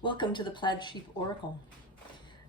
Welcome to the Plaid Sheep Oracle.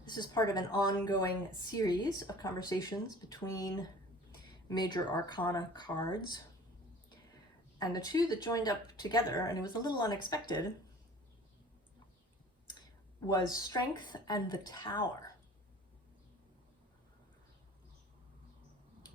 This is part of an ongoing series of conversations between major arcana cards. And the two that joined up together, and it was a little unexpected, was Strength and the Tower.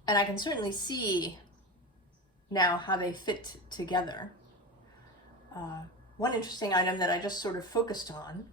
And I can certainly see now how they fit together. One interesting item that I just sort of focused on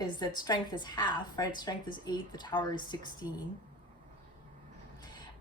is that strength is half, right? Strength is 8, the tower is 16.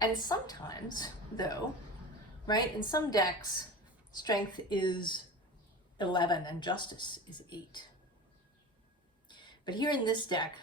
And sometimes, though, right, in some decks, strength is 11 and justice is 8. But here in this deck,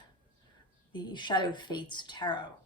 the Shadow Fates Tarot,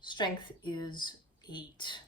strength is 8.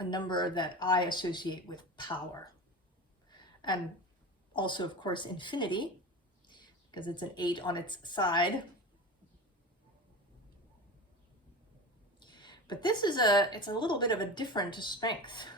A number that I associate with power. And also, of course, infinity, because it's an 8 on its side. But this is it's a little bit of a different strength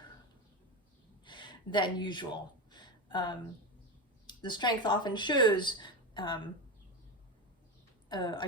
than usual. The strength often shows a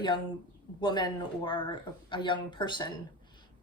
young woman or a young person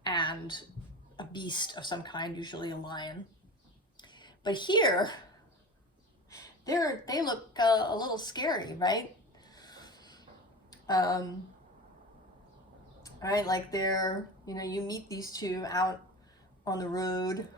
and a beast of some kind, usually a lion. But here, they look a little scary, right? Right, like you meet these two out on the road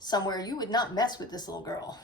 somewhere. You would not mess with this little girl.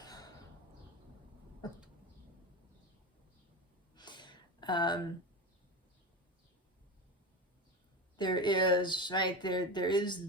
There is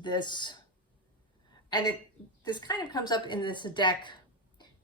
this, and this kind of comes up in this deck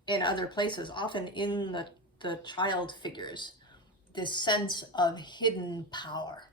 in other places, often in the child figures, this sense of hidden power.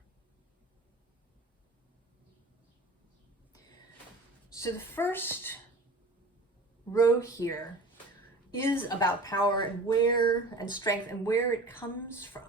So the first row here is about power and strength and where it comes from.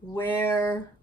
Where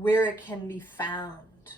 it can be found.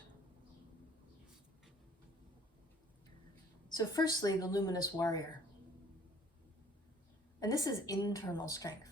So firstly, the luminous warrior. And this is internal strength.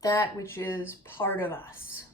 That which is part of us.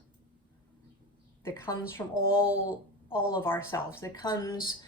That comes from all of ourselves. That comes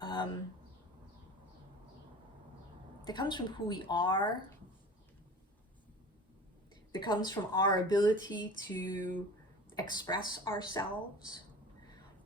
from who we are. That comes from our ability to express ourselves.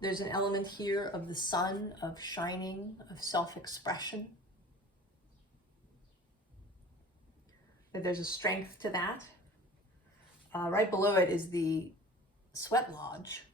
There's an element here of the sun, of shining, of self-expression. That there's a strength to that. Right below it is the sweat lodge,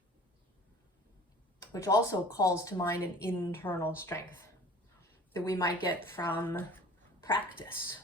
which also calls to mind an internal strength that we might get from practice,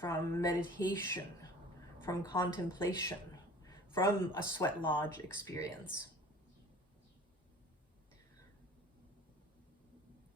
from meditation, from contemplation, from a sweat lodge experience.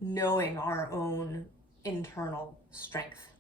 Knowing our own internal strength,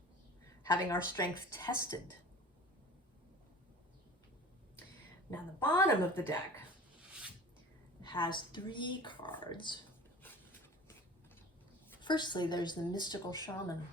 having our strength tested. Now the bottom of the deck has 3 cards. Firstly, there's the mystical shaman.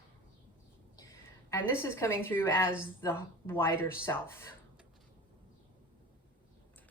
And this is coming through as the wider self.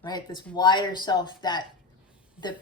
Right? This wider self that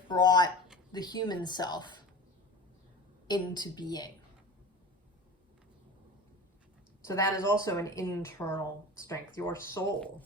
brought the human self into being. So that is also an internal strength, your soul.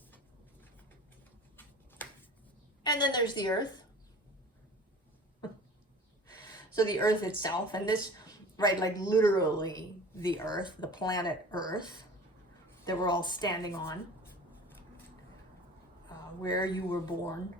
And then there's the earth. So the earth itself, and this, right, like literally the earth, the planet Earth that we're all standing on, where you were born.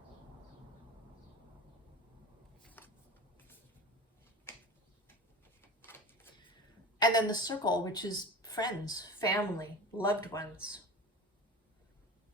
And then the circle, which is friends, family, loved ones,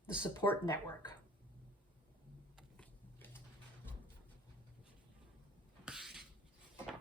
the support network.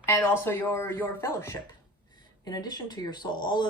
And also your fellowship, in addition to your soul. All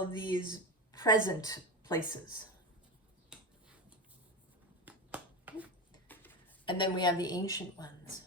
of these present places. And then we have the ancient ones,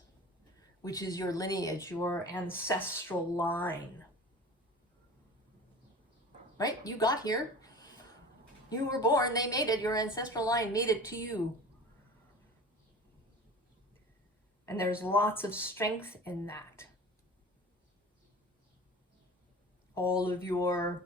which is your lineage, your ancestral line. Right? You got here. You were born, they made it. Your ancestral line made it to you. And there's lots of strength in that. All of your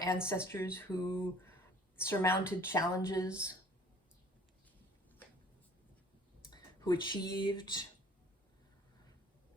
ancestors who surmounted challenges, who achieved,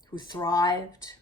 who thrived.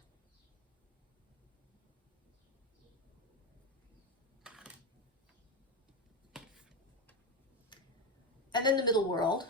And then the middle world.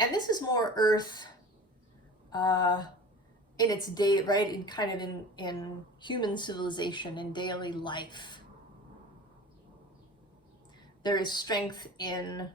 And this is more earth in its day, right? In kind of in human civilization, in daily life. There is strength in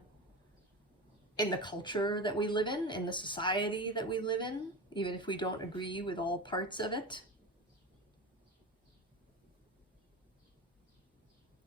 the culture that we live in the society that we live in, even if we don't agree with all parts of it.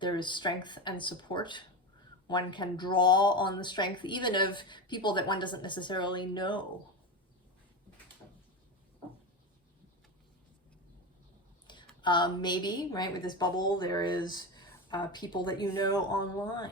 There is strength and support. One can draw on the strength even of people that one doesn't necessarily know. Maybe, right, with this bubble, there is people that you know online.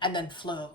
And then flow.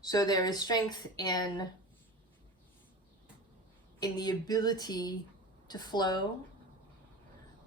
So there is strength in the ability to flow.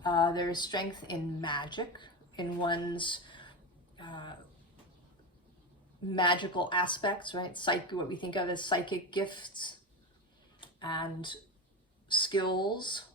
There is strength in magic, in one's magical aspects, right? What we think of as psychic gifts and skills.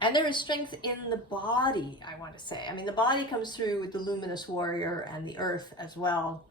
And there is strength in the body, I want to say. I mean, the body comes through with the luminous warrior and the earth as well.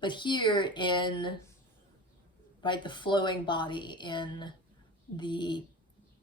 But here in, right, the flowing body, in the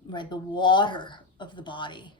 water of the body,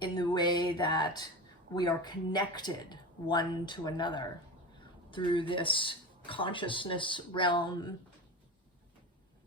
in the way that we are connected one to another through this consciousness realm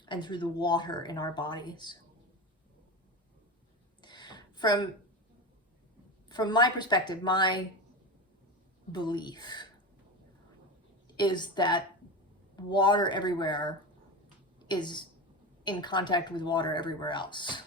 and through the water in our bodies. From my perspective, my belief is that water everywhere is in contact with water everywhere else.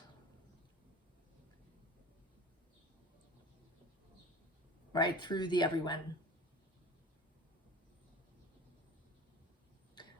Right? Through the everyone.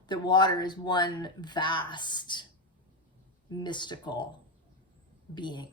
The water is one vast, mystical being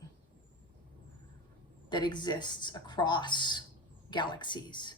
that exists across galaxies.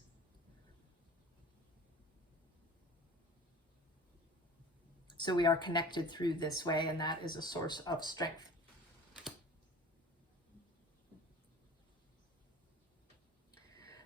So we are connected through this way, and that is a source of strength.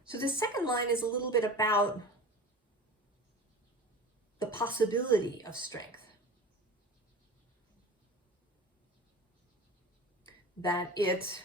So the second line is a little bit about the possibility of strength. That it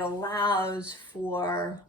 allows for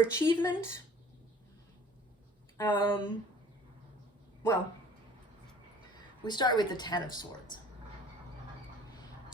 achievement. Well, we start with the Ten of Swords.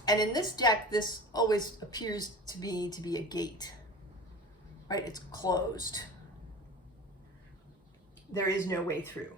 And in this deck, this always appears to be a gate, right? It's closed. There is no way through.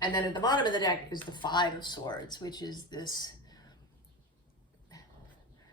And then at the bottom of the deck is the Five of Swords, which is this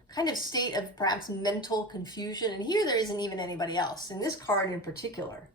kind of state of perhaps mental confusion. And here there isn't even anybody else. In this card in particular,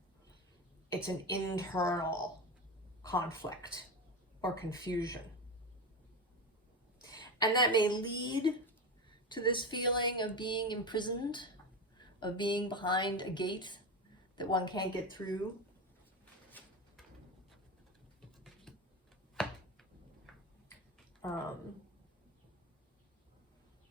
it's an internal conflict or confusion. And that may lead to this feeling of being imprisoned, of being behind a gate that one can't get through.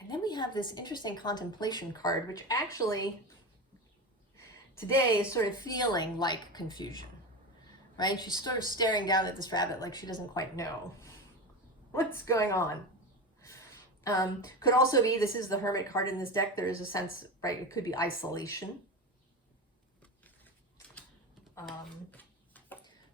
And then we have this interesting contemplation card, which actually today is sort of feeling like confusion, right? She's sort of staring down at this rabbit like she doesn't quite know what's going on. Could also be, this is the Hermit card in this deck, there is a sense, right, it could be isolation.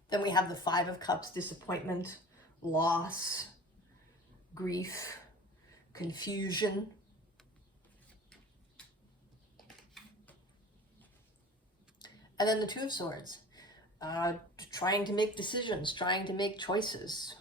Then we have the Five of Cups, disappointment, loss, grief, confusion. And then the Two of Swords, trying to make decisions, trying to make choices.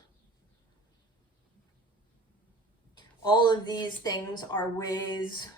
All of these things are ways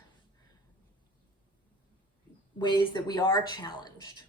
that we are challenged,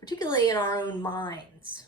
particularly in our own minds.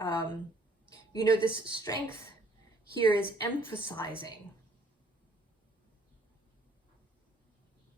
You know, this strength here is emphasizing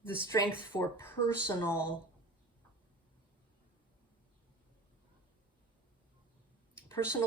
the strength for personal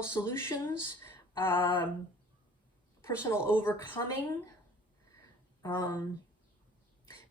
solutions, personal overcoming,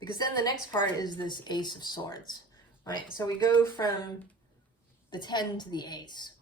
because then the next card is this Ace of Swords, right? So we go from the 10 to the Ace.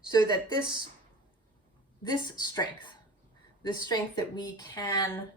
So that this strength that we can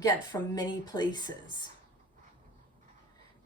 get from many places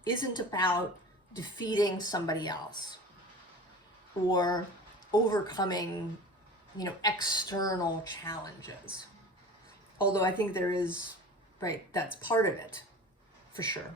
isn't about defeating somebody else or overcoming, you know, external challenges. Although I think there is, right, that's part of it, for sure.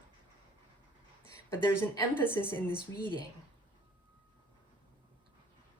But there's an emphasis in this reading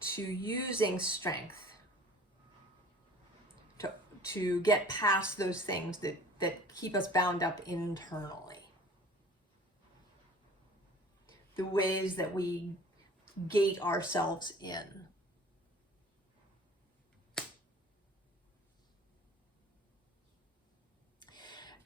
to using strength to get past those things that keep us bound up internally. The ways that we gate ourselves in.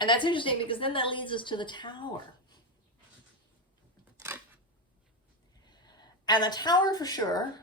And that's interesting because then that leads us to the Tower. And the Tower, for sure,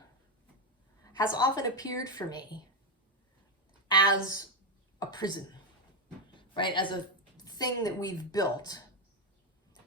has often appeared for me as a prison, right? As a thing that we've built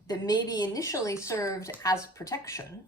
that maybe initially served as protection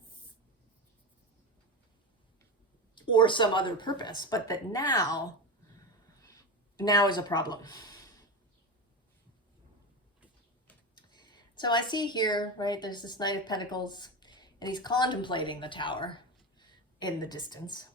or some other purpose, but that now is a problem. So I see here, right, there's this Knight of Pentacles, and he's contemplating the Tower in the distance.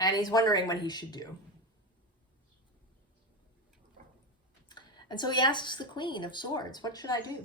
And he's wondering what he should do. And so he asks the Queen of Swords, what should I do?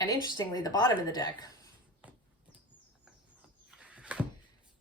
And interestingly, the bottom of the deck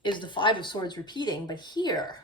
is the Five of Swords repeating, but here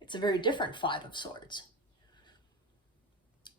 it's a very different Five of Swords.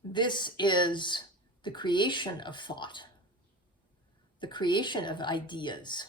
This is the creation of thought, the creation of ideas,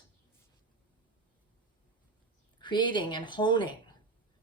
creating and honing,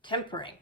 tempering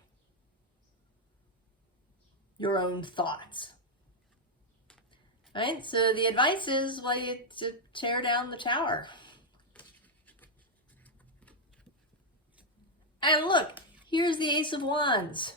your own thoughts. Right? So the advice is, well, you to tear down the tower. And look, here's the Ace of Wands.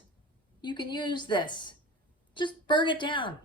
You can use this. Just burn it down.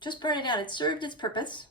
Just burn it down. It served its purpose.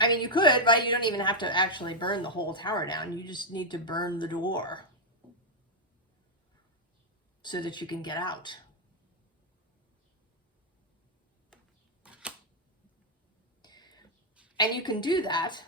I mean, you could, right? You don't even have to actually burn the whole tower down. You just need to burn the door so that you can get out. And you can do that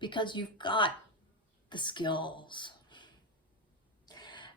because you've got the skills.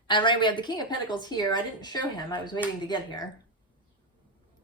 And right, we have the King of Pentacles here. I didn't show him. I was waiting to get here.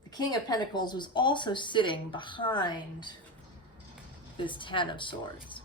The King of Pentacles was also sitting behind this Ten of Swords.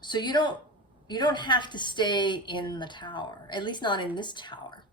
So you don't have to stay in the tower, at least not in this tower.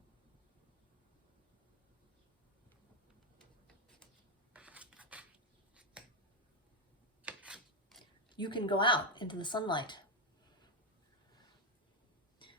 You can go out into the sunlight.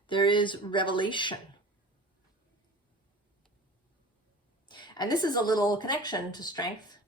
There is revelation. And this is a little connection to strength,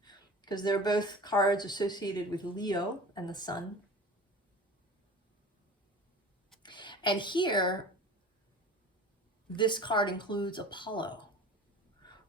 because they're both cards associated with Leo and the sun. And here, this card includes Apollo,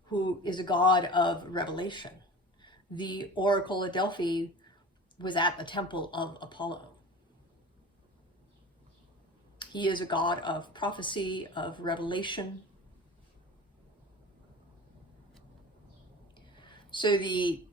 who is a god of revelation. The Oracle at Delphi was at the temple of Apollo. He is a god of prophecy, of revelation. So the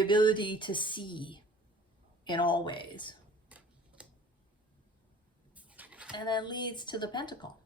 ability to see in all ways. And that leads to the Pentacle.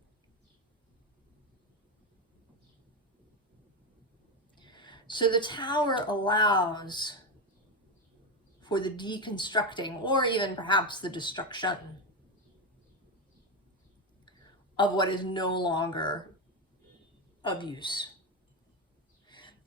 So the Tower allows for the deconstructing, or even perhaps the destruction, of what is no longer of use.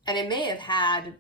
And it may have had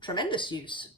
tremendous use,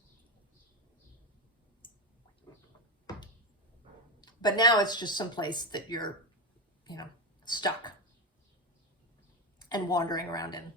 but now it's just someplace that you're, stuck and wandering around in.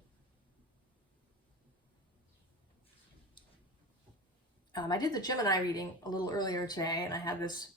I did the Gemini reading a little earlier today, and I had this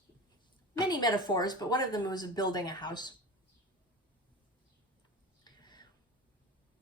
many metaphors, but one of them was of building a house.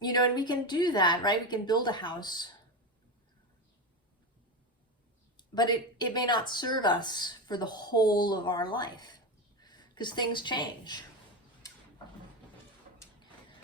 And we can do that, right? We can build a house, but it may not serve us for the whole of our life, because things change.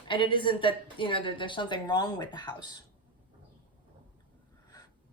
And it isn't that, that there's something wrong with the house,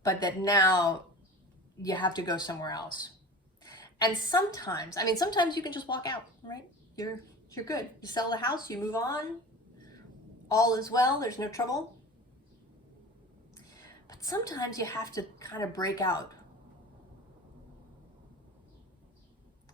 but that now you have to go somewhere else. And sometimes you can just walk out, right? You're good. You sell the house, you move on, all is well, there's no trouble. But sometimes you have to kind of break out,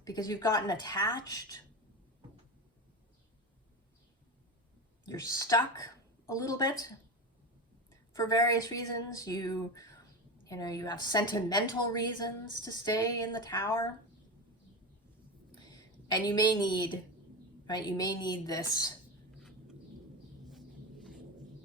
because you've gotten attached, you're stuck a little bit for various reasons. You have sentimental reasons to stay in the tower. And you may need this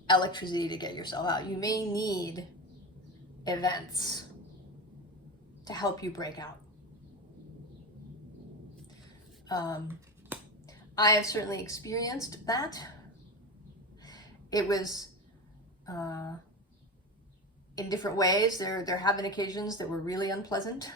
electricity to get yourself out. You may need events to help you break out. I have certainly experienced that. It was in different ways. There have been occasions that were really unpleasant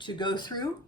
to go through.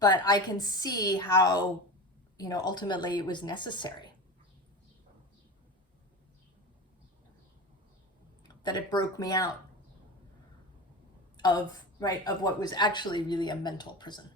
But I can see how, ultimately it was necessary. That it broke me out of what was actually really a mental prison.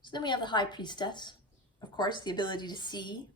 So then we have the High Priestess, of course, the ability to see.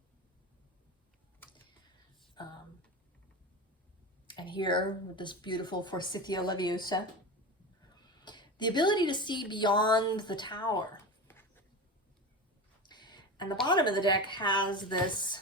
And here, with this beautiful Forsythia Leviosa, the ability to see beyond the tower. And the bottom of the deck has this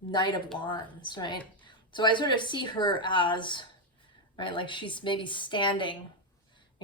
Knight of Wands, right? So I sort of see her as, like she's maybe standing,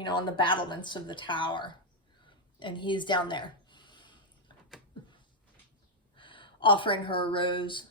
on the battlements of the tower, and he's down there offering her a rose.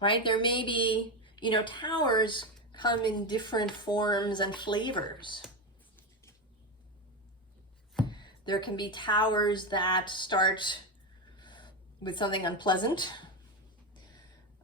Right? There may be, towers come in different forms and flavors. There can be towers that start with something unpleasant.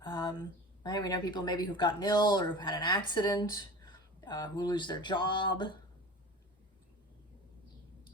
Right? We know people maybe who've gotten ill or who've had an accident, who lose their job.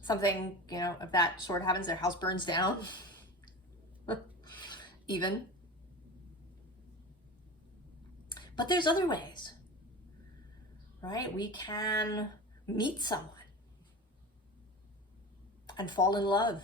Something, of that sort happens, their house burns down. Even. But there's other ways, right? We can meet someone and fall in love,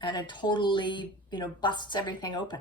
and it totally, busts everything open.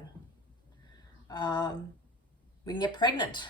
We can get pregnant.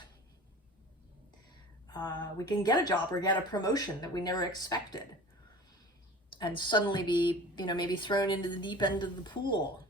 We can get a job or get a promotion that we never expected, and suddenly be, maybe thrown into the deep end of the pool.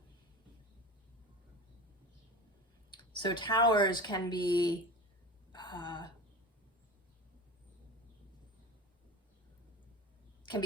So towers can be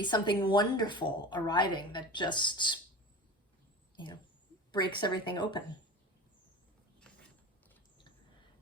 something wonderful arriving that just, breaks everything open.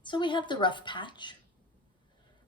So we have the rough patch,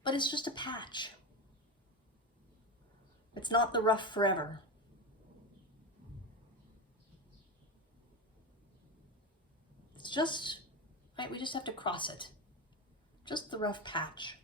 but it's just a patch. It's not the rough forever. It's just, right, we just have to cross it. Just the rough patch.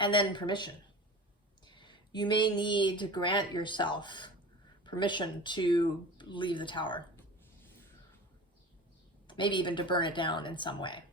And then permission. You may need to grant yourself permission to leave the tower. Maybe even to burn it down in some way.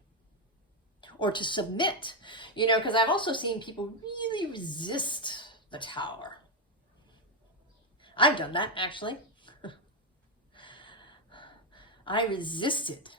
Or to submit, because I've also seen people really resist the tower. I've done that, actually. I resisted,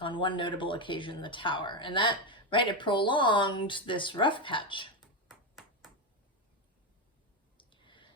on one notable occasion, the tower. And that, right, it prolonged this rough patch.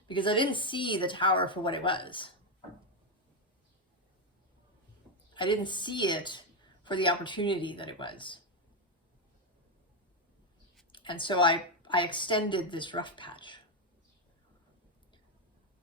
Because I didn't see the tower for what it was. I didn't see it for the opportunity that it was. And so I extended this rough patch.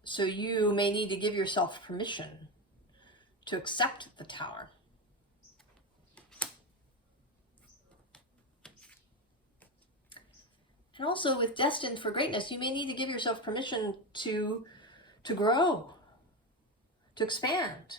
So you may need to give yourself permission to accept the tower. And also with Destined for Greatness, you may need to give yourself permission to grow, to expand.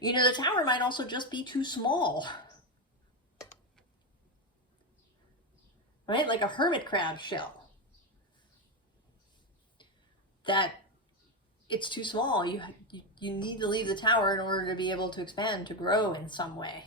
The tower might also just be too small. Right? Like a hermit crab shell. That it's too small. You need to leave the tower in order to be able to expand, to grow in some way.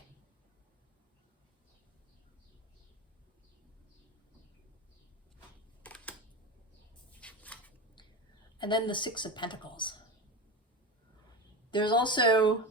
And then the Six of Pentacles. There's also,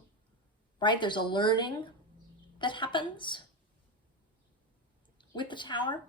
right, there's a learning that happens with the tower.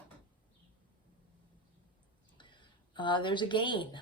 There's a gain.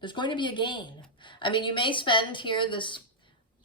There's going to be a gain. I mean, you may spend here, this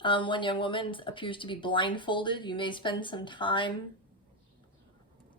one young woman appears to be blindfolded. You may spend some time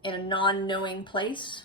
in a non-knowing place.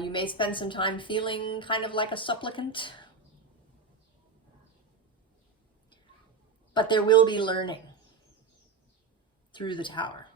You may spend some time feeling kind of like a supplicant. But there will be learning through the tower.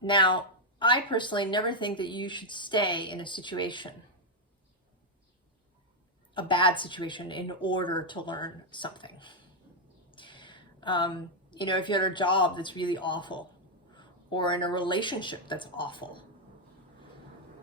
Now, I personally never think that you should stay in a situation, a bad situation, in order to learn something. If you're at a job that's really awful, or in a relationship that's awful,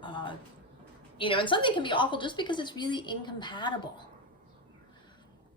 and something can be awful just because it's really incompatible.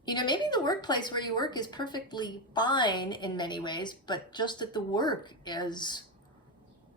Maybe the workplace where you work is perfectly fine in many ways, but just that the work is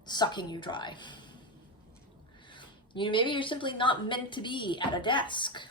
sucking you dry. Maybe you're simply not meant to be at a desk.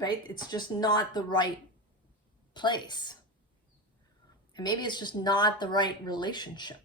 Right? It's just not the right place. And maybe it's just not the right relationship.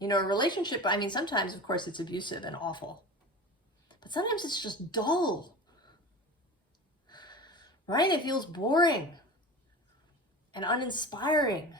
A relationship, I mean, sometimes, of course, it's abusive and awful. But sometimes it's just dull. Right? It feels boring and uninspiring.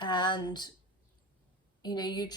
And, you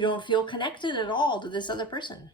don't feel connected at all to this other person.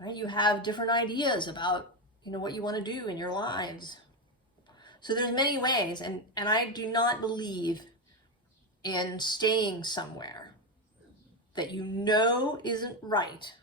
Right? You have different ideas about, what you want to do in your lives. So there's many ways, and I do not believe in staying somewhere that isn't right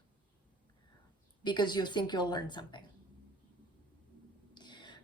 because you think you'll learn something.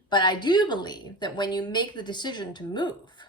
But I do believe that when you make the decision to move,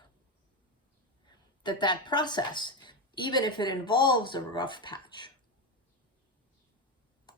that process, even if it involves a rough patch,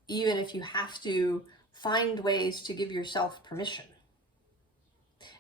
even if you have to find ways to give yourself permission.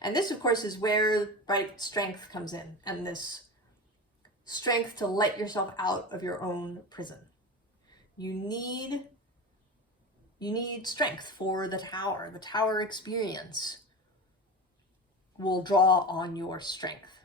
And this, of course, is where, right, strength comes in, and this strength to let yourself out of your own prison. You need strength for the tower. The tower experience will draw on your strength.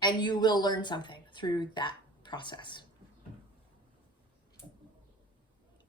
And you will learn something through that process.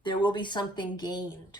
There will be something gained,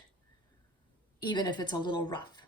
even if it's a little rough.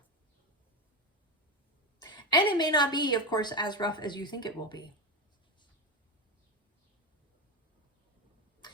And it may not be, of course, as rough as you think it will be.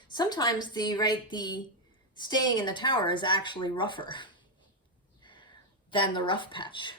Sometimes the staying in the tower is actually rougher than the rough patch.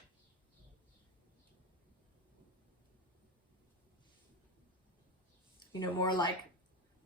You know, more like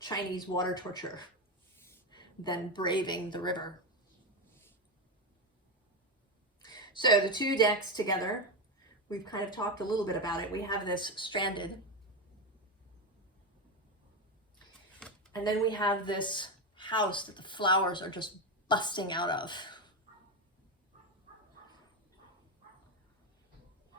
Chinese water torture than braving the river. So the two decks together, we've kind of talked a little bit about it. We have this stranded. And then we have this house that the flowers are just busting out of.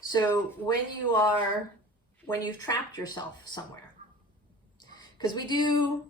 So when you've trapped yourself somewhere, because we do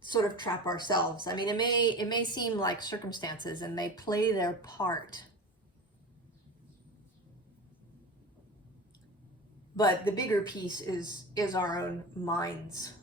sort of trap ourselves. I mean, it may seem like circumstances, and they play their part. But the bigger piece is our own minds.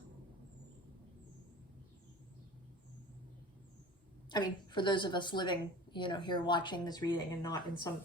I mean, for those of us living, you know, here watching this reading and not in some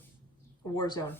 war zone.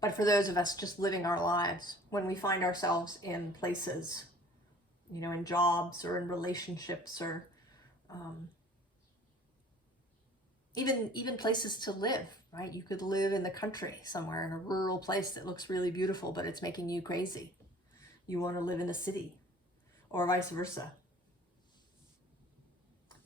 But for those of us just living our lives, when we find ourselves in places, you know, in jobs or in relationships, or even places to live, right? You could live in the country somewhere, in a rural place that looks really beautiful, but it's making you crazy. You want to live in the city, or vice versa.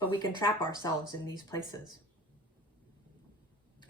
But we can trap ourselves in these places.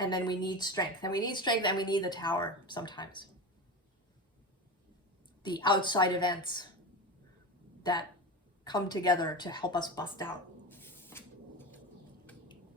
And then we need strength. And we need strength, and we need the tower sometimes. The outside events that come together to help us bust out.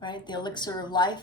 Right? The elixir of life.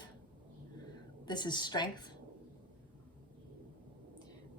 This is strength.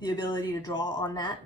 The ability to draw on that.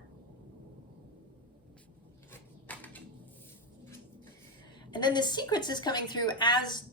And then the secrets is coming through as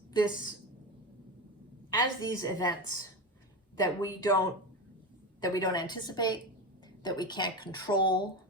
these events that we don't anticipate, that we can't control,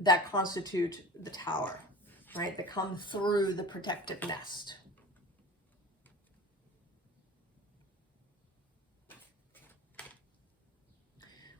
that constitute the tower, right? That come through the protective nest.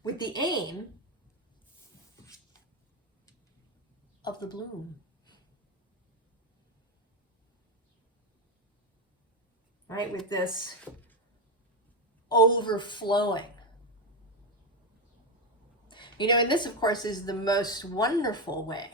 With the aim of the bloom. Right, with this overflowing. You know, and this, of course, is the most wonderful way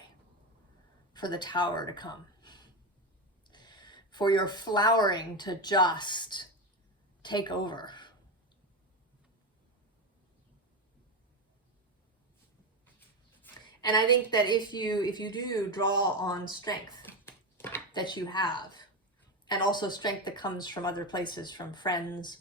for the tower to come. For your flowering to just take over. And I think that if you do draw on strength that you have, and also strength that comes from other places, from friends,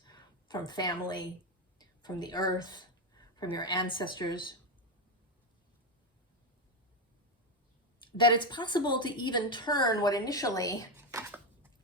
from family, from the earth, from your ancestors, that it's possible to even turn what initially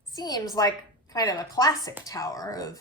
seems like kind of a classic tower of,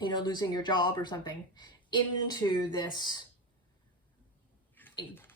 you know, losing your job or something, into this,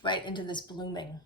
right, into this blooming.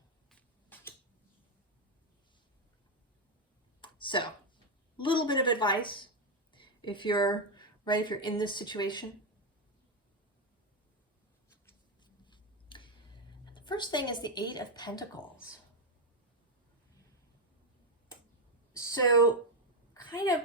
So, a little bit of advice if you're in this situation. The first thing is the Eight of Pentacles. So, kind of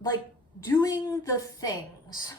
like doing the things.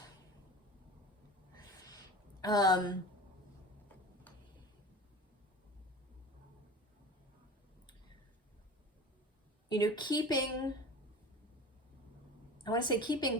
You know, keeping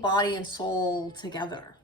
body and soul together.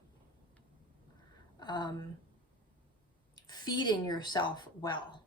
Feeding yourself well.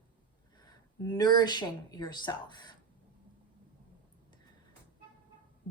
Nourishing yourself.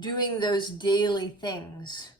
Doing those daily things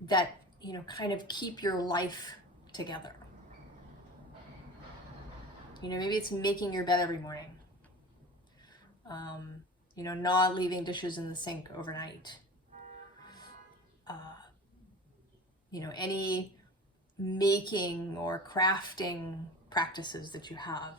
that, you know, kind of keep your life together. You know, maybe it's making your bed every morning. You know, not leaving dishes in the sink overnight. You know, any making or crafting practices that you have,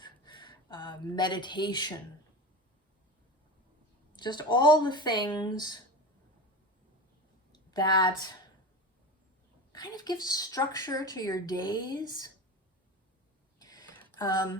meditation, just all the things that kind of give structure to your days. You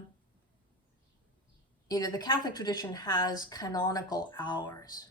know, the Catholic tradition has canonical hours.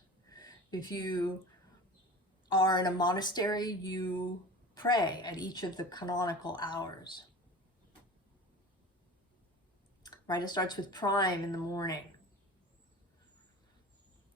If you are in a monastery, you pray at each of the canonical hours. Right? It starts with prime in the morning.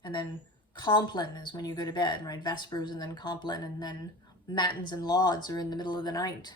And then Compline is when you go to bed, right? Vespers and then Compline, and then Matins and Lauds are in the middle of the night.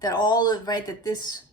That all of, right, that this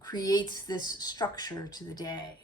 creates this structure to the day.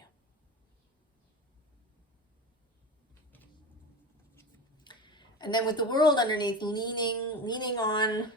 And then with the world underneath, leaning on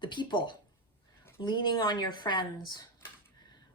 the people, leaning on your friends,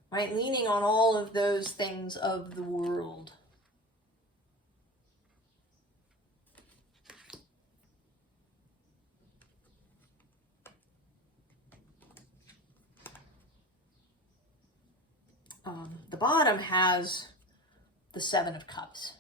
right? Leaning on all of those things of the world. The bottom has the Seven of Cups.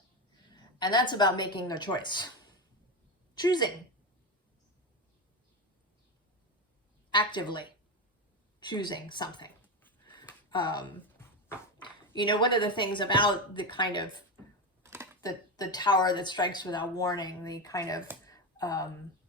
And that's about making their choice. Choosing. Actively choosing something. You know, one of the things about the kind of the tower that strikes without warning, the kind of,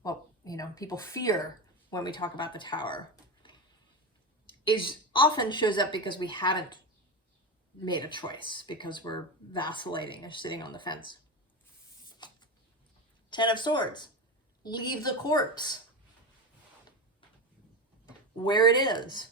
well, you know, people fear when we talk about the tower, is often shows up because we haven't made a choice, because we're vacillating or sitting on the fence. Ten of Swords. Leave the corpse where it is.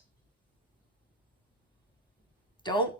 Don't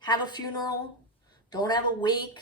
have a funeral. Don't have a wake.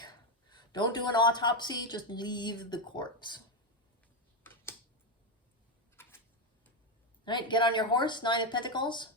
Don't do an autopsy. Just leave the corpse. All right, get on your horse, Nine of Pentacles.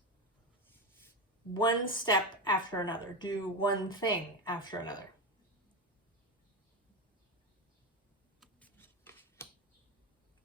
One step after another. Do one thing after another.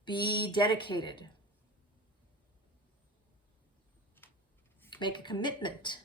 Be dedicated. Make a commitment.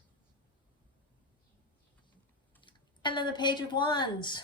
And then the Page of Wands.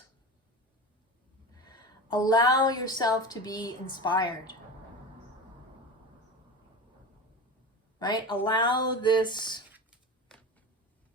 Allow yourself to be inspired. Right? Allow this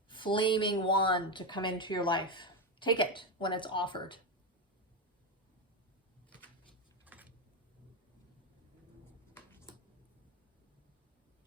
flaming wand to come into your life. Take it when it's offered.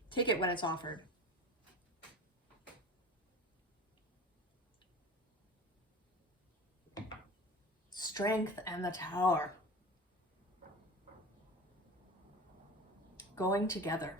Take it when it's offered. Strength and the Tower. Going together.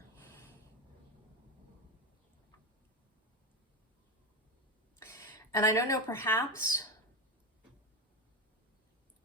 And I don't know, perhaps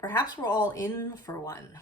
we're all in for one.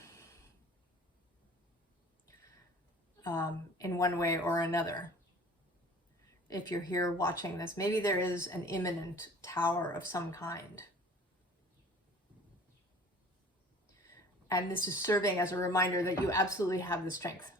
In one way or another. If you're here watching this, maybe there is an imminent tower of some kind. And this is serving as a reminder that you absolutely have the strength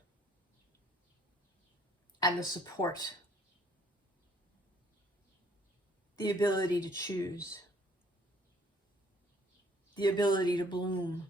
and the support, the ability to choose, the ability to bloom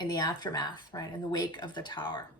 in the aftermath, right, in the wake of the tower.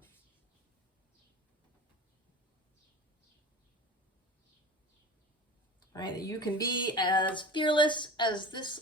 Right, that you can be as fearless as this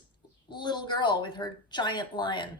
little girl with her giant lion,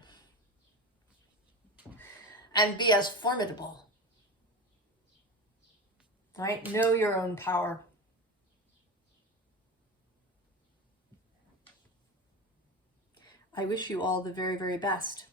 and be as formidable. Right? Know your own power. I wish you all the very, very best,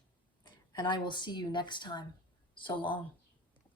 and I will see you next time. So long.